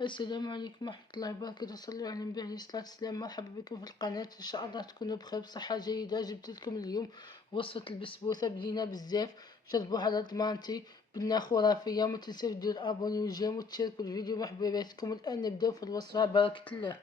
السلام عليكم ورحمة الله وبركاته. صلوا على النبي عليه الصلاة والسلام. مرحبا بكم في القناة، إن شاء الله تكونوا بخير بصحة جيدة. جبت لكم اليوم وصفة البسبوسة بدينا بزاف، جربوها على ضمانتي بنة خرافية. ما تنساوش ديروا ابوني وجيم وتشاركوا الفيديو مع حبيباتكم. الآن نبداو في الوصفة، بركة الله.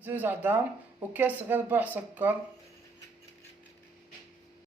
زوج عظام وكاس غير ربع سكر.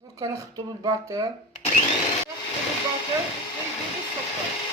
دوكا نخلطو بالباطير ونزيدو السكر.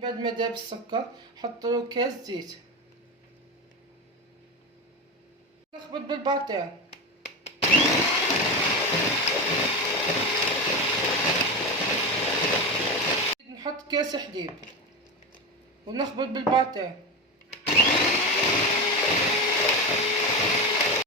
بعد ما داب السكر حطولو كاس زيت، نخبط بالباطير، نحط كاس حليب ونخبط بالباطير،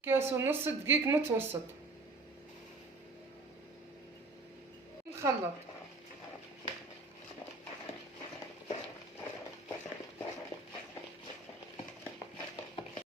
كاس ونص دقيق متوسط، نخلط،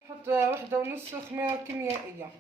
نحط 1.5 خميرة كيميائية،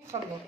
نخلط،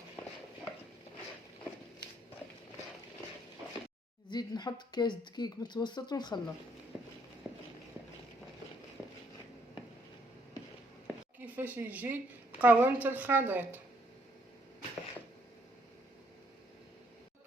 نزيد نحط كاس دقيق متوسط ونخلط. كيفاش يجي قوامة الخليط؟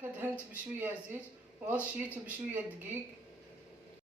كدهنت بشوية زيت ورشيته بشوية دقيق،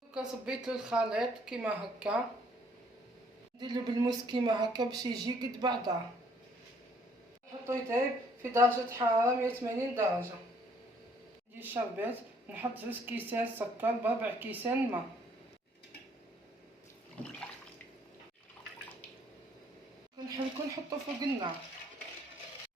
دوكا صبيتلو الخليط كيما هكا، نديرلو بالموس كيما هكا باش يجي قد بعضاه. نحطو يطيب في درجة حرارة 180 درجة. ندير الشربات، نحط 2 كيسان سكر ب4 كيسان ما،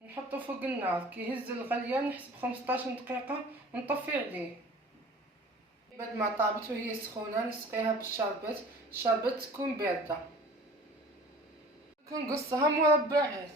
نحطو فوق النار، كيهز الغليان نحسب 15 دقيقة ونطفي عليه. بعد ما طابت وهي سخونة نسقيها بالشربات، الشربات تكون باردة، كنقصها مربعات.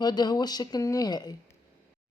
وهذا هو الشكل النهائي،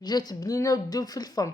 جات بنينة وتذوب في الفم.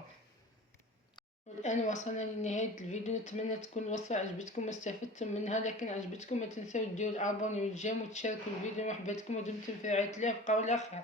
والآن وصلنا لنهاية الفيديو، نتمنى تكون الوصفة عجبتكم واستفدتم منها. لكن عجبتكم ما تنسوا ديروا الابوني والجيم وتشاركوا الفيديو مع حبابكم، ودمتم في رعاية الله. بقاو على خير.